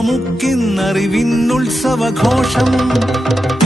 നമുക്കിന്നറിവിന്നുത്സവഘോഷം.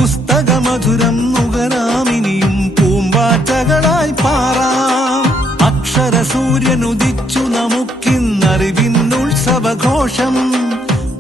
പുസ്തകമധുരം നുകരാമിനിയും പൂമ്പാറ്റകളായി പാറാം. അക്ഷരസൂര്യനുദിച്ചു നമുക്കിന്നറിവിന്നുത്സവഘോഷം.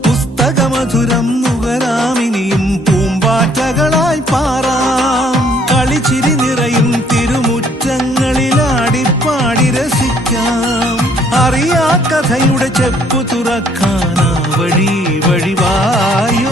പുസ്തകമധുരം നുകരാമിനിയും പൂമ്പാറ്റകളായി പാറാം. കളിച്ചിരി നിറയും തിരുമുറ്റങ്ങളിലാടിപ്പാടി രസിക്കാം. അറിയാ കഥയുടെ ചെപ്പു തുറക്കാനാ വഴി വഴിവായി